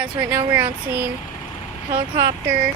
guys, right now we're on scene. Helicopter,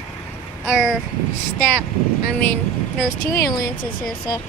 or stat, I mean, there's two ambulances here, so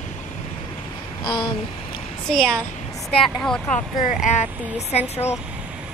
yeah, stat helicopter at the Central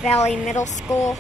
Valley Middle School.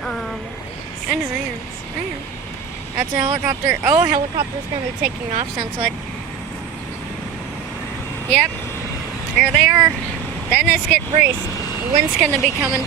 I know. That's a helicopter. Oh, helicopter's gonna be taking off, sounds like. Yep, here they are. Then let's get braced. The wind's gonna be coming.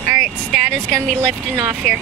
Alright, stat is gonna be lifting off here.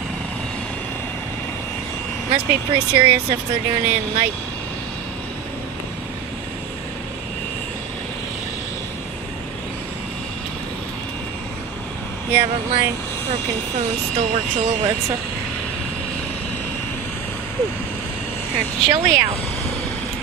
Must be pretty serious if they're doing it at night. Yeah, but my broken phone still works a little bit, so. It's chilly out.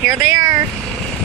Here they are,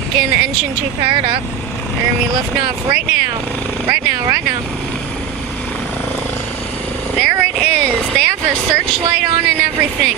getting the engine 2 powered up. They're gonna be lifting off right now. Right now. There it is. They have a searchlight on and everything.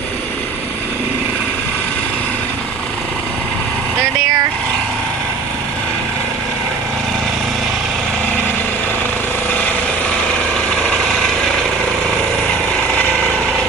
There they are.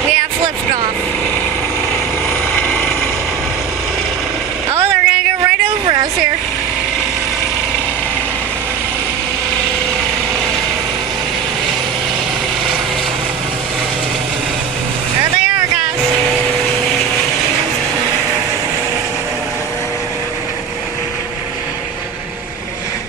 We have liftoff. Oh, they're gonna go right over us here. There they are, guys.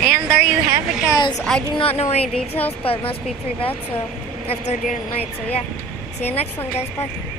And there you have it, guys. I do not know any details, but it must be pretty bad, so if they're doing it at night, so yeah. See you next one, guys. Bye.